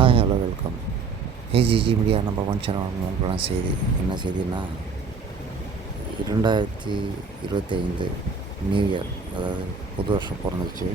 Hi hello welcome. AGG media number 1 channel உங்களுக்கான செய்தி. என்ன செய்தின்னா, 2025 நியூ இயர், அதாவது புது வருஷம் பிறந்துச்சு.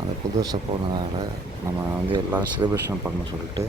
அந்த புது வருஷம் பிறந்தனால நம்ம வந்து எல்லோரும் செலிப்ரேஷன் பண்ணணும்னு சொல்லிட்டு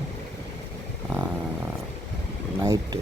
நைட்டு,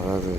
அதாவது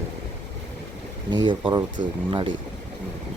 நியூ இயர் பிறகுறதுக்கு முன்னாடி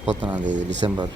31 டிசம்பர்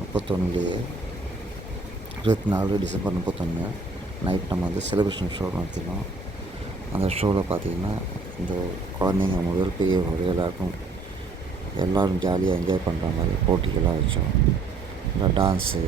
31 24 டிசம்பர் 31 நைட் நம்ம வந்து செலிப்ரேஷன் ஷோ நடத்தினோம். அந்த ஷோவில் பார்த்திங்கன்னா, இந்த குழந்தைங்க முதல் பெரியவங்க எல்லோரும் ஜாலியாக என்ஜாய் பண்ணுற மாதிரி போட்டிகள்லாம் வச்சோம். இந்த டான்ஸு,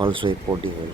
பல்ஸ் வைப் போட்டிகள்,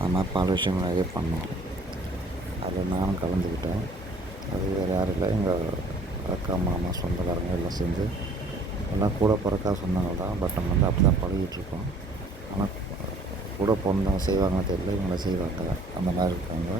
அது மாதிரி பல விஷயங்கள் நிறைய பண்ணோம். அதில் நானும் கலந்துக்கிட்டேன். அது வேறு யாரும் இல்லை, எங்கள் அக்கா மாமா சொந்தக்காரங்க எல்லாம் சேர்ந்து எல்லாம் கூட பிறக்கா சொன்னாங்க தான். பட் நம்ம வந்து அப்படி தான் பழகிட்டுருக்கோம். ஆனால் கூட பிறந்தவங்க செய்வாங்கன்னு தெரியல, இவங்கள செய்வாங்க, அந்த மாதிரி இருக்காங்க.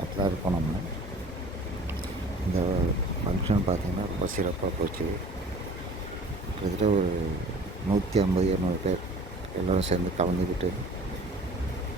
அப்படி தான் இருப்போம் நம்ம. இந்த ஃபங்க்ஷன் பார்த்திங்கன்னா ரொம்ப சிறப்பாக போச்சு. கிட்டத்தட்ட ஒரு 150-200 பேர் எல்லோரும் சேர்ந்து கலந்துக்கிட்டு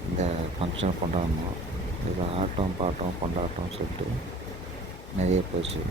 இந்த ஃபங்க்ஷனை கொண்டாடணும். இதில் ஆட்டம் பாட்டம் கொண்டாட்டம் சொல்லிட்டு நிறைய போச்சு.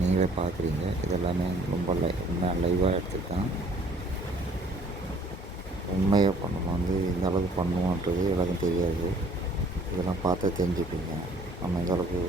நீங்களே பார்க்குறீங்க. இதெல்லாமே ரொம்ப லைவாக எடுத்துக்கிட்டேன். உண்மையாக பண்ணணும் வந்து இந்த அளவுக்கு பண்ணுவோன்றது எல்லாருக்கும் தெரியாது. இதெல்லாம் பார்த்தா தெரிஞ்சுப்பீங்க நம்ம எந்த அளவுக்கு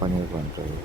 பண்ணியிருக்கோன்றது.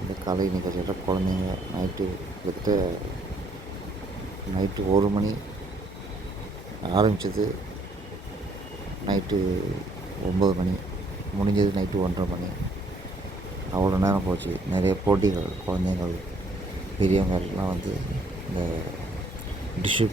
இந்த கலை நிகழ்ச்சியில் குழந்தைங்க கிட்டத்தட்ட நைட்டு 1 மணி ஆரம்பித்தது, நைட்டு 9 மணி முடிஞ்சது, நைட்டு 1:30 மணி. அவ்வளோ நேரம் போச்சு. நிறைய போட்டிகள், குழந்தைங்கள் பெரியவங்கள்லாம் வந்து இந்த டிஷ்யூ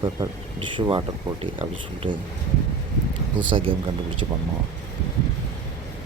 வாட்டர் போட்டி அப்படின்னு சொல்லிட்டு புதுசாக கேம் கண்டுபிடிச்சி பண்ணோம்.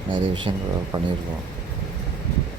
நிறைய விஷயங்கள் பண்ணியிருக்கோம்.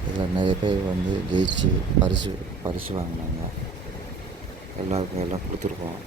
இதில் நிறைய பேர் வந்து ஜெயிச்சு பரிசு வாங்கினாங்க. எல்லாருக்கும் எல்லாம் கொடுத்துருக்கோம்.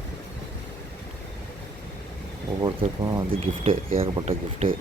ஒவ்வொருத்தருக்கும் வந்து கிஃப்ட்டு, ஏகப்பட்ட கிஃப்ட்டு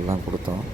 எல்லாம் கொடுத்தோம்.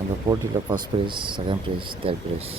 அந்த போட்டியில் first prize, second prize, third prize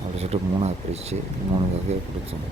அப்படி சொல்லிட்டு 3ஆக பிரித்து 3 வகையை கொடுத்தோம்.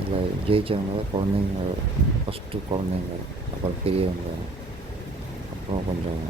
இதில் ஜெயித்தவங்க குழந்தைங்க, ஃபஸ்ட்டு குழந்தைங்க, அப்புறம் பெரியவங்க, அப்புறம் கொஞ்சம்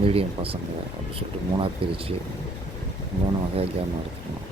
மீடியம் பசங்க அப்படி சொல்லிட்டு 3ஆக பிரித்து 3 வகையாக கேம் நடத்தணும்.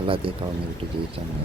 எல்லாத்தையும் கலந்துக்கிட்டு ஜெயித்தாங்க,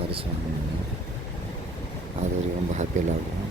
பரிசு வாங்கினாங்க. அது ஒரு ரொம்ப ஹாப்பியாக இருக்கும்.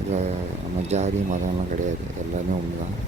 இதில் நம்ம ஜாதி மதம்லாம் கிடையாது, எல்லாமே ஒன்று தான்.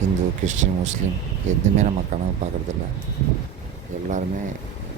ஹிந்து, கிறிஸ்டின், முஸ்லீம் எதுவுமே நம்ம கனவு பார்க்குறதில்ல. எல்லாருமே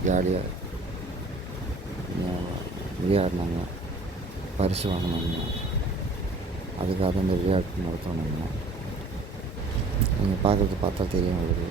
ஜாலியாக விளையாடினாங்க, பரிசு வாங்கினாங்க. அதுக்காக இந்த விளையாட்டு நடத்தணுங்க. நீங்கள் பார்த்தா தெரியும், உங்களுக்கு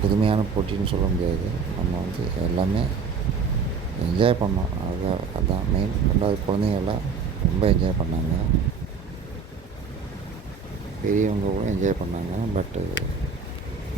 புதுமையான போட்டின்னு சொல்ல முடியாது. நம்ம வந்து எல்லாமே என்ஜாய் பண்ணோம். அதுதான் மெயின். 2வது குழந்தைங்கள்லாம் ரொம்ப என்ஜாய் பண்ணாங்க. பெரியவங்க கூட என்ஜாய் பண்ணாங்க. பட்டு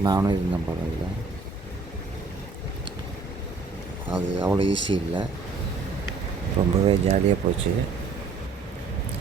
நானும் இருந்தேன் படத்தில். அது அவ்வளோ ஈஸி இல்லை, ரொம்பவே ஜாலியாக போச்சு.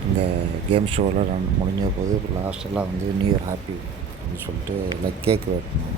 இந்த கேம் ஷோவில் முடிஞ்ச போது லாஸ்ட்டெல்லாம் வந்து நியூ இயர் ஹாப்பி அப்படின்னு சொல்லிட்டு எல்லாம் கேக் வெட்டணும்.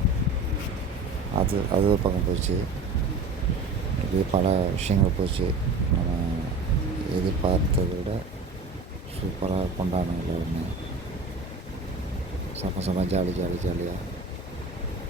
அது ஒரு பக்கம் போச்சு. இப்படி பல விஷயங்கள் போச்சு. நம்ம எதிர்பார்த்ததை விட சூப்பராக கொண்டாடணும். எல்லாருமே செம்ம ஜாலியாக.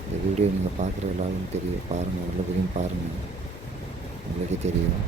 இந்த வீடியோ நீங்கள் பார்க்குற எல்லாருக்கும் தெரியும், பாருங்கள், எவ்வளோ விரும்பி பாருங்கள், உங்களுக்கே தெரியும்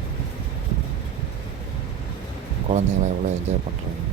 குழந்தைங்களாம் எவ்வளோ என்ஜாய் பண்ணுறாங்க.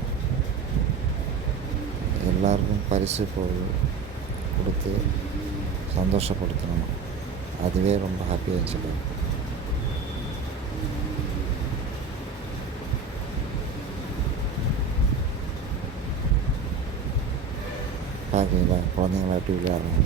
எல்லாருக்கும் பரிசு பொருள் கொடுத்து சந்தோஷப்படுத்தணும். அதுவே ரொம்ப ஹாப்பியாக இருந்துச்சு. பார்க்குறீங்களா குழந்தைங்களாம் எப்படி விளையாடுறாங்க.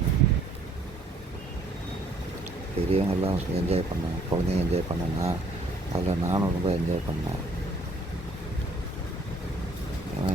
பெரியவங்கெல்லாம் என்ஜாய் பண்ணாங்க, குழந்தைங்க என்ஜாய் பண்ணேன்னா அதில் நானும் ரொம்ப என்ஜாய் பண்ணேன்.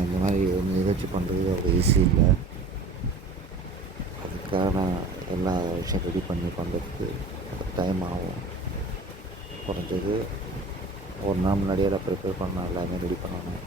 இந்த மாதிரி ஒரு நிகழ்ச்சி பண்ணுறது அவ்வளோ ஈஸி இல்லை. அதுக்காக எல்லா விஷயம் ரெடி பண்ணி பண்ணுறதுக்கு டைம் ஆகும். குறைஞ்சது ஒரு நாள் முன்னாடியே ப்ரிப்பேர் பண்ணோம், எல்லாமே ரெடி பண்ணணும்.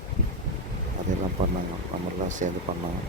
அதெல்லாம் பண்ணாங்க, நம்மளாம் சேர்ந்து பண்ணோம்.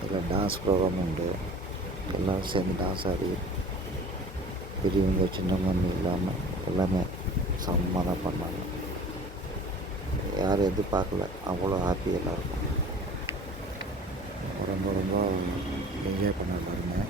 இதில் டான்ஸ் ப்ரோக்ராம் உண்டு. எல்லோரும் சேர்ந்து டான்ஸ் ஆடி பெரியவங்க சின்னவங்க இல்லாமல் எல்லாமே சமமாக தான் பண்ணாங்க. யாரும் எதிர்பார்க்கல, அவ்வளோ ஹாப்பி எல்லாருக்கும். ரொம்ப ரொம்ப என்ஜாய் பண்ண எல்லாருமே.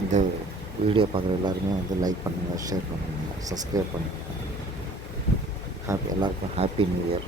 இந்த வீடியோ பார்க்குற எல்லாருமே வந்து லைக் பண்ணுங்கள், ஷேர் பண்ணுங்கள், சப்ஸ்கிரைப் பண்ணுங்கள். எல்லாருக்கும் ஹாப்பி நியூ இயர்.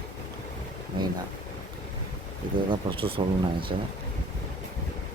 மெயினாக இதை தான் ஃபஸ்ட்டு சொல்லணும்னு நினச்சேன்,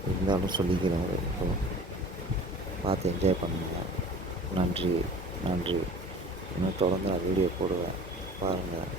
இருந்தாலும் சொல்லிக்கிறேன். இப்போ பார்த்து என்ஜாய் பண்ணுங்கள். நன்றி நன்றி. இன்னும் தொடர்ந்து நான் வீடியோ போடுவேன், பாருங்கள்.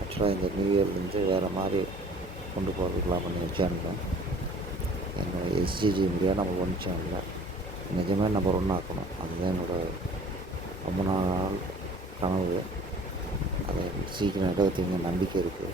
ஆக்சுவலாக இந்த நியூ இயர்லேருந்து வேறு மாதிரி கொண்டு போகிறதுக்கெலாம் பண்ணி சேனலில் எங்கள் எஸ்ஜிஜி மீடியா நம்ம ஒன் சேனலில் நிஜமே நம்பர் 1 ஆக்கணும். அதுதான் என்னோடய ரொம்ப நாள் கனவு. அதை சீக்கிரம் எடுத்துங்க நம்பிக்கை இருக்குது.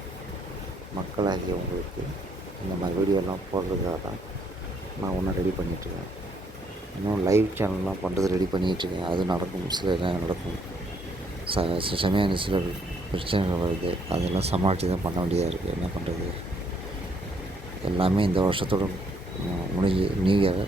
மக்களாகிய உங்களுக்கு இந்த மாதிரி வீடியோலாம் போடுறதுக்காக தான் நான் ஒன்றும் ரெடி பண்ணிகிட்ருக்கேன். இன்னும் லைவ் சேனல்லாம் பண்ணுறது ரெடி பண்ணிகிட்ருக்கேன். அது நடக்கும், சில நேரம் நடக்கும். சமயம் சில பிரச்சனைகள் வருது, அதெல்லாம் சமாளித்து தான் பண்ண வேண்டியதாக இருக்குது. என்ன பண்ணுறது, எல்லாமே இந்த வருஷத்தோட முடிஞ்சு நியூ இயரை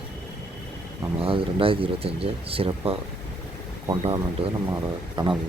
நம்ம அதாவது 2025 சிறப்பாக கொண்டாடணுன்றது நம்மளோட கனவு.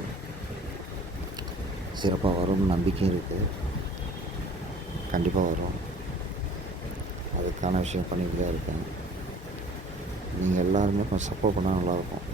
சிறப்பாக வரும்னு நம்பிக்கையும் இருக்குது. கண்டிப்பாக வரும். அதுக்கான விஷயம் பண்ணிட்டு தான் இருக்கேன். நீங்கள் எல்லாருமே கொஞ்சம் சப்போர்ட் பண்ணால் நல்லாயிருக்கும்.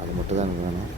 அது மட்டும் தான் எனக்கு வேணும்.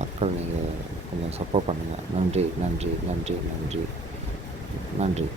மக்கள் நீங்கள் கொஞ்சம் சப்போர்ட் பண்ணுங்கள். நன்றி நன்றி நன்றி நன்றி நன்றி.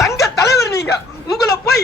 சங்க தலைவர் நீங்க, உங்களை போய்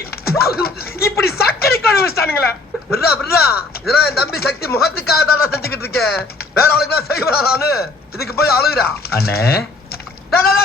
இப்படி சக்கரை கழுவி வச்சிட்டானுங்களே. இதெல்லாம் என் தம்பி சக்தி முகத்துக்காக தான் செஞ்சுக்கிட்டு இருக்கேன். வேற ஆளுக்கு செய்யப்படாதான்னு இதுக்கு போய் அழுகுறா. அண்ணே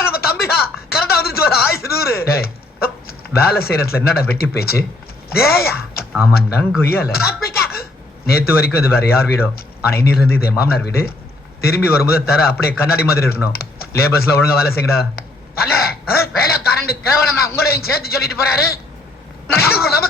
நம்ம தம்பிடா கரெக்டா வந்துட்டு வர ஆயுசு 100. வேலை செய்யறதுல என்னடா வெட்டி பேச்சு? டேயா ஆமாண்டா கொய்யால. நேத்து வரைக்கும் இது வேற யார் வீடோ, ஆனா இன்னில இருந்து இது என் மாமனார் வீடு. திரும்பி வரும்போது தர அப்படியே கண்ணாடி மாதிரி இருக்கணும். லேபர்ஸ்ல ஒழுங்கா வேலை செய்யுங்கடா. வேலைக்காரன் கேவலமா உங்களையும் சேர்த்து சொல்லிட்டு போறாரு.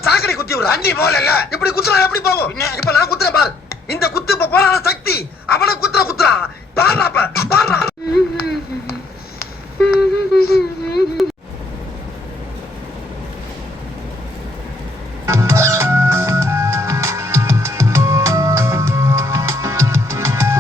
சாக்கடை குத்தி விடுற அஞ்சி போல இப்படி குத்துறா எப்படி போகும்? இப்ப நான் குத்துறேன் பாரு. இந்த குத்து இப்ப போறான சக்தி அவனை குத்துறா பாடுறா.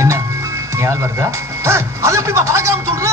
என்ன நீ ஆள் வருதா? அது எப்படிப்பா பார்க்காம சொல்ற?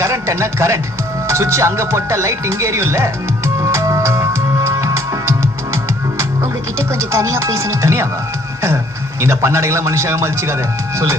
கரண்ட் என்ன கரண்ட்? சுவிட்ச் அங்க போட்ட லைட் இங்க எரியும்ல. உங்ககிட்ட கொஞ்சம் தனியா பேசணும். தனியாவா? இந்த பன்னாடைகள்லாம் மனுஷாவே மதிச்சுக்காத. சொல்லு.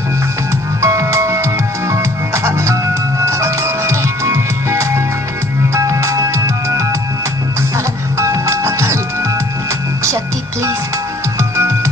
சக்தி ப்ளீஸ்,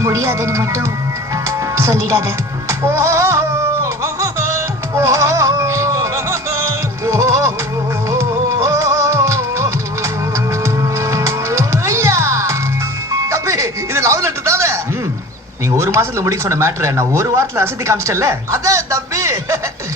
முடியாதுன்னு மட்டும் சொல்லிடாத. இது லவ் லெட்டர் தானே? நீங்க ஒரு மாசத்துல முடிக்க சொன்ன மேட்டரை நான் ஒரு வாரத்துல அசத்தி காமிச்சிட்டேன்ல. அதே தம்பி.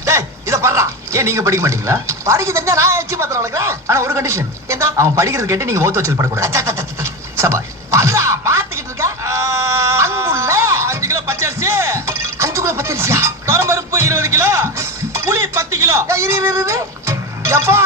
டேய் இத பண்றா. ஏன் நீங்க படிக்க மாட்டீங்களா? படிக்க தெரிஞ்சா நான் எச்சி பாத்திரம் வளர்க்கறேன். ஆனா ஒரு கண்டிஷன். என்ன? அவன் படிக்கிறது கேட்டு நீங்க ஓத்து வச்சல் படக்கூடாது. சபாஷ். பண்றா பாத்துக்கிட்டு இருக்க. அங்குள்ள 5 கிலோ பச்சரிசி, 5 கிலோ பச்சரிசியா? கரும்பருப்பு 20 கிலோ, புளி 10 கிலோ. இரு. எப்பா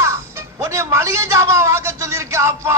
உன்னை மளிகை ஜாமான் வாங்க சொல்லிருக்க அப்பா.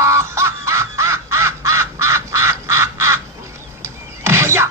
ஐயா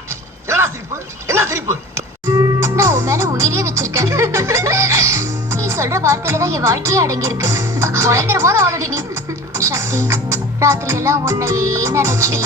என்ன சிரிப்பு? நான் உன் மேல உயிரே வச்சிருக்கேன். நீ சொல்ற வார்த்தையில தான் என் வாழ்க்கையே அடங்கி இருக்கு. பயங்கரமான ஆல்ரெடி நீ. சக்தி, ராத்திரி எல்லாம் உன்னை நினைச்சு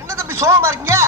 என்ன தம்பி சோகமா இருக்கீங்க?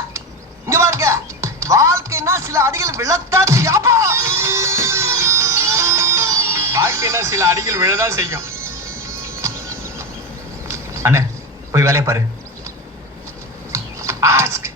இங்க பாருங்க, வாழ்க்கைன்னா சில அடிகள் விழத்தான் செய்யும். வாழ்க்கையில சில அடிகள் விழதான் செய்யும். அண்ணே போய் வேலையை பாரு. ஆஸ்க்.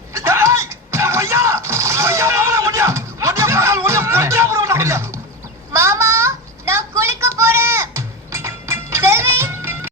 மாமா, நான் குளிக்க போறேன். செல்வி,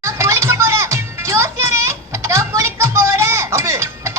நான் குளிக்க போறேன். ஜோசியரே, நான் குளிக்க போறேன். தம்பி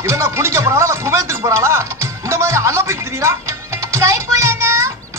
இவன் நான் குளிக்க போறாளா இல்ல குவைத்துக்கு போறாளா? இந்த மாதிரி அலப்பிக்கு திரியறா? கைப்புள்ளனா,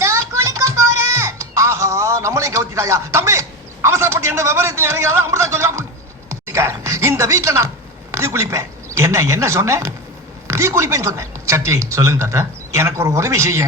நான் குளிக்க போறேன். ஆஹா நம்மளையும் கவுத்திட்டாயா? தம்பி அவசரப்பட்டு என்ன விவரத்தில் இறங்கிறாலும் அப்படிதான் சொல்லுவா. இந்த வீட்டுல நான் தீ குளிப்பேன். என்ன சொன்ன? தீ குளிப்பேன்னு சொன்னேன். சக்தி சொல்லுங்க தாத்தா. எனக்கு ஒரு உதவி செய்ய.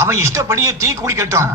அவன் இஷ்டப்படியே தீ குளிக்கட்டும்.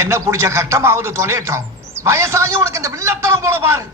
என்ன புடிச்ச கஷ்டமாவது தொலையட்டும். வயசாகி உனக்கு இந்த வில்லத்தனம் போல பாரு.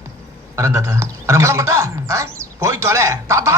வரேன் தாத்தா. கிளம்பட்டா? போய் தொலை தாத்தா.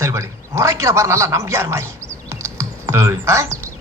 சரி பாடி. முறைக்கிற பாரு, நல்லா நம்பியார் மாதிரி.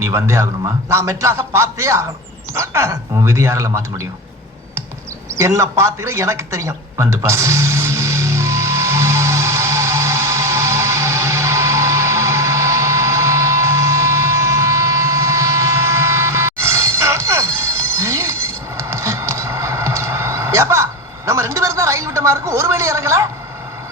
நீ வந்தே ஆகணுமா? நான் மெட்ராஸ பார்த்தே ஆகணும். உன் விதி யாரால மாத்த முடியும்? என்ன பாத்துக்கிற எனக்கு தெரியும். வந்து பாரு. ஏப்பா, நம்ம 2 பேரும் தான் ரயில் விட்டமா இருக்கு, ஒரு வேளை இறங்கல.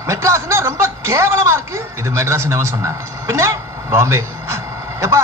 மெட்ராஸ்னா ரொம்ப கேவலமா இருக்கு. இது மெட்ராஸ் நம்ம சொன்ன பின்ன பாம்பே. ஏப்பா,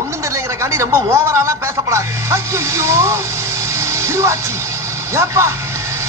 ஒண்ணும் தெரியலங்கறக்காண்டி ரொம்ப ஓவராலா பேசப்படாது. ஐயோ, திருவாச்சி. ஏப்பா,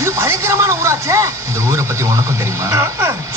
இது பயங்கரமான ஊராச்சே. இந்த ஊரை பத்தி உனக்கும் தெரியுமா?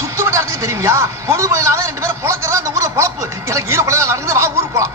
சுத்து வட்டாரத்துக்கு தெரியுமியா? பொழுதுபோயிலாவே 2 பேரும் பொழக்கிறதா இந்த ஊர்ல பொழப்பு. எனக்கு ஈர பிள்ளைல நடந்து வா ஊருக்கு போலாம்.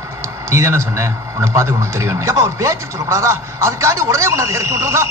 நீ தானே சொன்ன உன்னை பார்த்து உனக்கு தெரியும். ஏப்பா, ஒரு பேச்சு சொல்லக்கூடாதா? அதுக்காண்டி உடனே கொண்டாந்து இறக்கி விட்டுறதா?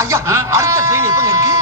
ஐயா, அடுத்த ட்ரெயின் எப்பங்க இருக்கு?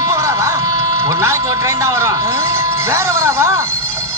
இப்ப வராதா? ஒரு நாளைக்கு ஒரு ட்ரெயின் தான் வரும். வேற வராதா?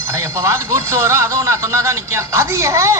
அட எப்பவாவது கூட்ஸ் வரும், அதுவும் நான் சொன்னாதான் நிக்கும். அது ஏன்?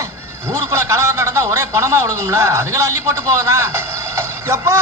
ஊருக்குள்ள கலவரம் நடந்தா ஒரே பணமா விழுகும்ல, அதுகளை அள்ளி போட்டு போவதான். எப்பா,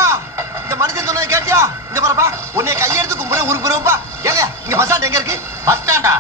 இந்த மனுஷன் சொன்னதை கேட்டியா? இந்த பாருப்பா, உன்னை கையெடுத்து கும்பிடுறேன், ஊருக்கு போயிருப்பா. ஏங்க, இங்க பஸ் ஸ்டாண்ட் எங்க இருக்கு? பஸ் ஸ்டாண்டா?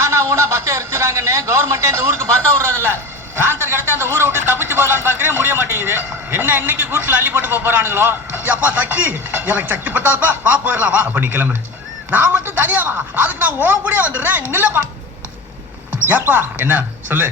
ஆனா ஊனா பஸ் எரிச்சுறாங்கன்னு கவர்மெண்ட் இந்த ஊருக்கு பஸ் விடுறது இல்ல. டிரான்ஸ்பர் கிடைத்து அந்த ஊரை விட்டு தப்பிச்சு போகலான்னு பாக்குறேன், முடிய மாட்டேங்குது. என்ன இன்னைக்கு கூட்டுல அள்ளி போட்டு போறானுங்களோ? எப்பா சக்தி, எனக்கு சக்தி பத்தாதுப்பா, வா போயிடலாம் வா. அப்ப நீ கிளம்பு. நான் மட்டும் தனியா வா, அதுக்கு நான் ஓன் கூடயே வந்துடுறேன். நில்லப்பா. ஏப்பா, என்ன சொல்லு.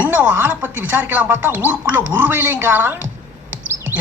என்ன உன் ஆளை பத்தி விசாரிக்கலாம் பார்த்தா ஊருக்குள்ள ஒரு வேலையும் காணாம்.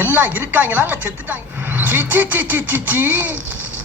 எல்லாம் இருக்காங்களா இல்ல செத்துட்டாங்க? சீச்சி சீச்சி சீச்சி,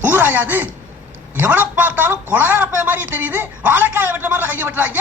ஊராயாது? எவனை பார்த்தாலும் கொலகார பைய மாதிரியே தெரியுது. வாழைக்காய வெட்டுற மாதிரி கையை வெட்டுறாங்க.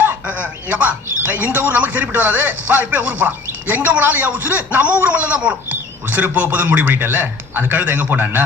ஏப்பா, இந்த ஊர் நமக்கு சரிப்பட்டு வராது. வா, இப்ப ஊருக்கு போலாம். எங்க போனாலும் என் உசுரு நம்ம ஊர் மேல தான் போகணும். உசுறு போகும்போது முடிவு பண்ணிட்டல, அந்த கழுதை எங்க போனான்னா?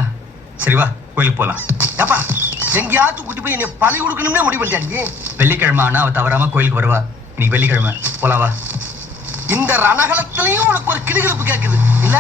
சரி வா, கோயிலுக்கு போலாம். ஏப்பா, எங்கேயாச்சும் கூட்டி போய் என்னை பழி கொடுக்கணும்னே முடிவு பண்ணிட்டாங்க. வெள்ளிக்கிழமை ஆனா அவ தவறாம கோயிலுக்கு வருவா. இன்னைக்கு வெள்ளிக்கிழமை, போலாம் வா. இந்த ரணகலத்திலையும் உனக்கு ஒரு கிளுகிழப்பு கேட்குது இல்ல?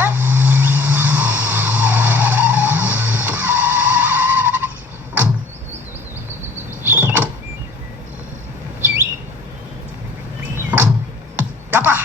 ஏப்பா,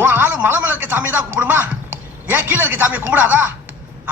உன் ஆளு மலை மேல இருக்க சாமியை தான் கும்பிடுமா? ஏன் கீழே இருக்க சாமியை கும்பிடாதா?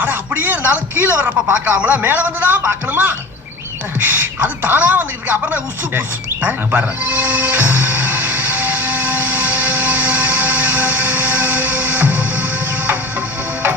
அட, அப்படியே இருந்தாலும் கீழே வர்றப்ப பார்க்கலாம்ல, மேல வந்துதான் பார்க்கணுமா? அது தானா வந்துட்டு இருக்கு. அப்புறம் உசு புசு. பாரு.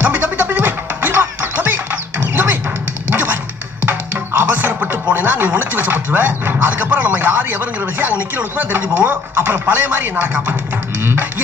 தம்பி தம்பி தம்பி தம்பி, இருப்பா தம்பி. தம்பி, இங்க பாரு. அவசரப்பட்டு போனேன்னா நீ உணர்ச்சி வசப்பட்டுருவ. அதுக்கப்புறம் நம்ம யாரு எவருங்கிற விஷயம் அங்க நிக்கிறவனுக்கு தான் தெரிஞ்சு போவோம். அப்புறம் பழைய மாதிரி என்னால காப்பாத்திக்க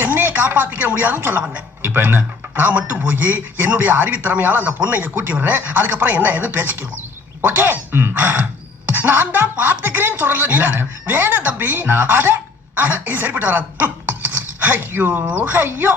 என்னையே காப்பாத்திக்க முடியாதுன்னு சொல்ல வந்தேன். இப்ப என்ன? நான் மட்டும் போய் என்னுடைய அறிவு திறமையால அந்த பொண்ணை இங்க கூட்டி வர்றேன். அதுக்கப்புறம் என்ன எதுவும் பேசிக்கிறோம். ஓகே? நான் தான் பாத்துக்கிறேன்னு சொல்லல. நீ வேணாம் தம்பி. அட, இது சரிப்பட்டு வராது. ஐயோ ஐயோ,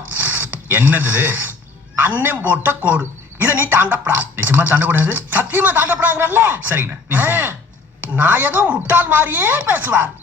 என்னது? அண்ணன் போட்ட கோடு. இத நீ தாண்டப்படாது. நிச்சயமா தாண்டக்கூடாது. சத்தியமா தாண்டப்படாங்கல்ல? சரிங்க. நான் ஏதோ முட்டாள் மாதிரியே பேசுவார்.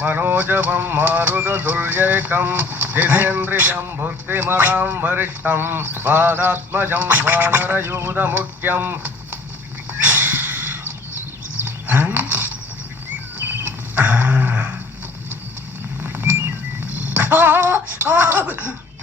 मनोजवं मारुततुल्यैकं जितेन्द्रियं भुक्तिमदां वरिष्ठं वादात्मजं वानरयूथमुख्यं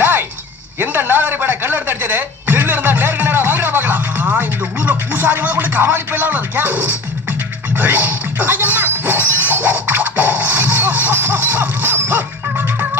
டேய், எந்த நாதாரி பட கல்ல எடுத்து அடிச்சது? நெல்லு இருந்தா நேருக்கு நேரா வாங்குறா பார்க்கலாம். இந்த ஊர்ல பூசாரி மாதிரி கொண்டு காவாலி போயிடலாம்னு இருக்கேன்.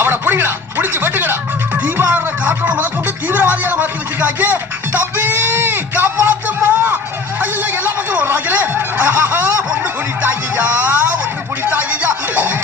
அவனை புடிங்கடா, புடிச்சு வெட்டுங்கடா. தீபாவளி காட்டோட முதல் கொண்டு தீவிரவாதியால மாத்தி வச்சிருக்காங்க. தம்பி, காப்பாத்துமா. ஐயோ, எல்லா பக்கம் வர்றாங்களே. ஒண்ணு குடித்தாங்கய்யா, ஒண்ணு குடித்தாங்கய்யா.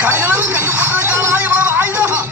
கடைகளும் கண்டு போட்டதுக்கான இவ்வளவு ஆயுதம்.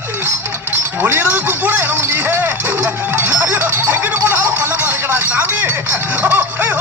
ஒளியறதுக்கு கூட இடம் இல்லையே. ஐயோ, எங்கிட்டு போனாலும் பள்ளமா இருக்கடா சாமி. ஐயோ,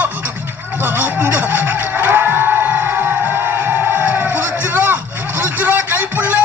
குதிச்சுடா குதிச்சுடா கைப்புள்ள.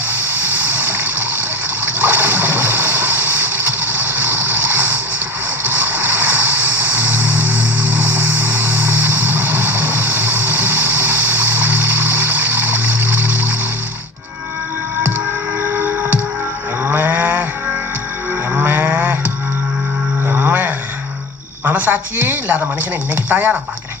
மனசாட்சியே இல்லாத மனுஷனை இன்னைக்கு தாயா நான் பாக்குறேன்.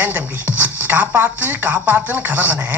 ஏன் தம்பி, காப்பாத்து காப்பாத்துன்னு கதறனே,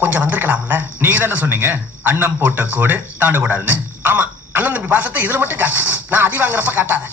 கொஞ்சம் வந்திருக்கலாம்ல? நீங்க தானே சொன்னீங்க அண்ணன் போட்ட கோடு தாண்டக்கூடாதுன்னு. ஆமா, அண்ணன் தம்பி பாசத்தை இதுல மட்டும் காட்டு. நான் அடி வாங்குறப்ப காட்டாத.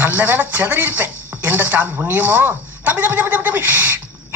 நல்ல வேளை செதறி இருப்பேன். எந்த சாமி புண்ணியமோ. தம்பி தம்பி தம்பி தம்பி தம்பி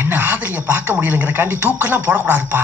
என்ன ஆதலிய பார்க்க முடியலங்கிறக்காண்டி தூக்கெல்லாம் போடக்கூடாதுப்பா.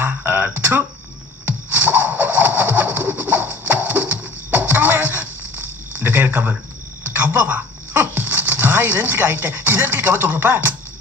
இந்த கயிறு கவர் கவ்வவா? நான் ரெஞ்சுக்கு ஆயிட்டேன். இதற்கு கவ சொல்றப்ப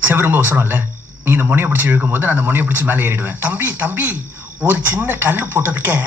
செவரும்ப அவசரம் இல்ல. நீ இந்த முனையை பிடிச்சி இழுக்கும் போது நான் அந்த முனையை பிடிச்சி மேலே ஏறிடுவேன். தம்பி தம்பி ஒரு சின்ன கல்லு போட்டதுக்கே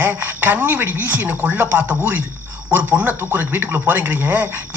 கன்னி வெடி வீசி என்ன கொல்ல பார்த்த ஊர் இது. ஒரு பொண்ணை தூக்குறதுக்கு வீட்டுக்குள்ள போறீங்கிறீங்க,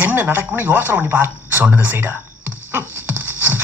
என்ன நடக்கும்னு யோசனை பண்ணி பாரு. சொன்னது செய்டா.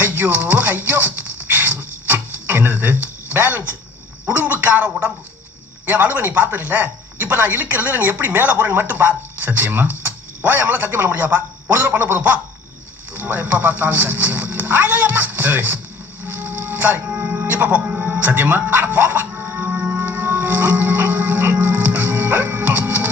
ஐயோ ஐயோ. என்னது? பேலன்ஸ். உடும்புக்கார உடம்பு. என் வலுவை நீ பார்த்தது இல்ல. இப்ப நான் இழுக்கிறது நீ எப்படி மேல போறேன்னு மட்டும் பாரு. சத்தியமா? ஓயாமலாம் சத்தியம் பண்ண முடியாப்பா. ஒரு தடவை பண்ண போதும் பா. சும்மா எப்ப பார்த்தாலும் சத்தியம் முடியாது. சாரி, இப்ப போ. சத்தியமா? அட போப்பா.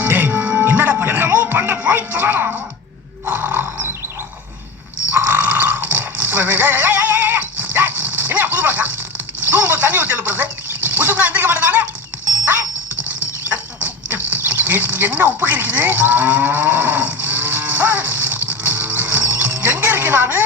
டேய் என்னடா பண்ண? என்னமோ பண்ண போய் சொல்லடா. என்ன புது பழக்கம்? தூங்கும்போது தண்ணி ஊத்தி எழுப்புறது. உசுப்பு நான் எந்திரிக்க மாட்டேன் நானே. என்ன உப்பு கிடைக்குது? எங்க இருக்கு நானு?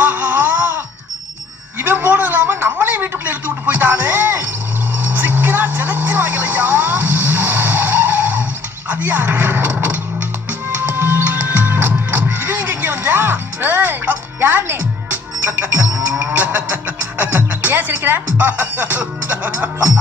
ஆஹா, இவன் போனது இல்லாம நம்மளே வீட்டுக்குள்ள எடுத்து விட்டு போயிட்டானே. சிக்கனா செலச்சிருவாங்களையா. அது யாரு? இது எங்க வந்தா? யார் நீ? ஏன் சிரிக்கிற?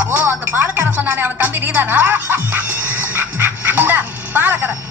ஓ, அந்த பாலக்காரன் சொன்னானே அவன் தம்பி நீதானா? இந்த பாலக்காரன்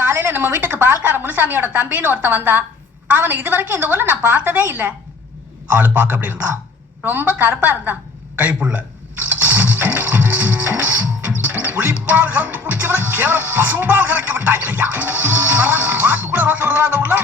காலையில நம்ம வீட்டுக்கு பால்காரன் முனுசாமியோட தம்பின்னு ஒருத்தன் வந்தான். அவனை இதுவரைக்கும் இந்த ஊர்ல நான் பார்த்ததே இல்ல. ஆளு பார்க்க அப்படி இருந்தா? ரொம்ப கருப்பா இருந்தான். கைப்புள்ள. புளிப்பால் கறந்து குடிச்சவரை கேவலம் பசும்பால் கறக்க விட்டாங்களையா. மாட்டு கூட ரோசை வருதா அந்த ஊர்ல?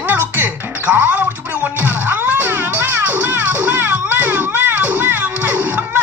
என்ன லுக்கு? காலை முடிச்சு போய் ஒன்னியால. அம்மா அம்மா அம்மா அம்மா அம்மா அம்மா அம்மா அம்மா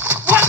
அம்மா.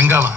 எங்க அவன்?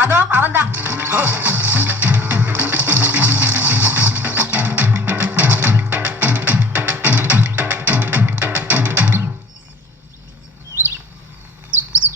அதோ அவன்தான்.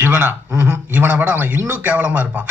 இவனா? இவனை விட அவன் இன்னும் கேவலமா இருப்பான்.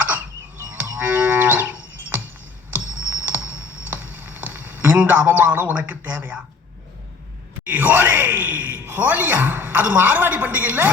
இந்த அவமானம் உனக்கு தேவையா? ஹோலியா? அது மார்வாடி பண்டிகை இல்ல?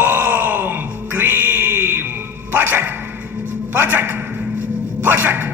ஓம் க்ரீம் பஜக் பஜக் பஜக்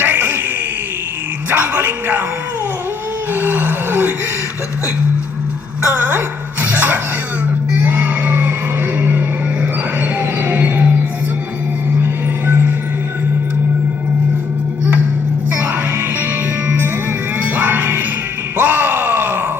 ஜெய் ஜாம்பலிங்கம்.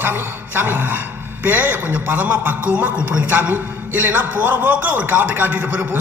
சாமி சாமி, பேய கொஞ்சம் பதமா பக்குவமா கூப்பிடுங்க சாமி. இல்லைன்னா போற போக்க ஒரு காட்டு காட்டிட்டு பிறப்பு.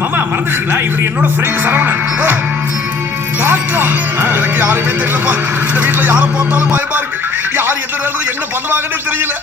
மாமா மறந்துட்டீங்களா? இவர் என்னோட ஃப்ரெண்ட் சரவணன். டாக்டரா? எனக்கு யாருமே தெரியலப்பா. இந்த வீட்டுல யாரை பார்த்தாலும் பயமா இருக்கு. யார் எந்த நேரத்துல என்ன பண்ணுவாங்கன்னு தெரியல.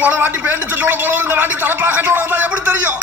போன வாட்டி பேண்டு சட்டோட போனோம், இந்த வாட்டி தலைப்பாக்கட்டோட வந்தா எப்படி தெரியும்?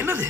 என்னது?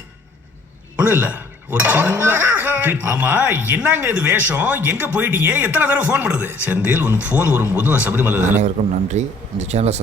ஒண்ணும் இல்ல, ஒரு சின்ன ஆமா, என்னங்க இது வேஷம்? எங்க போயிட்டீங்க? எத்தனை தடவை ஃபோன் பண்றது? செந்தில், உன் ஃபோன் வரும்போது நான் சபரிமலை. அனைவருக்கும் நன்றி. இந்த சேனலை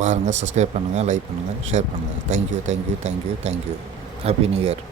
பாருங்கள், சப்ஸ்கிரைப் பண்ணுங்கள், லைக் பண்ணுங்கள், ஷேர் பண்ணுங்கள். Thank you thank you thank you thank you. Happy new year.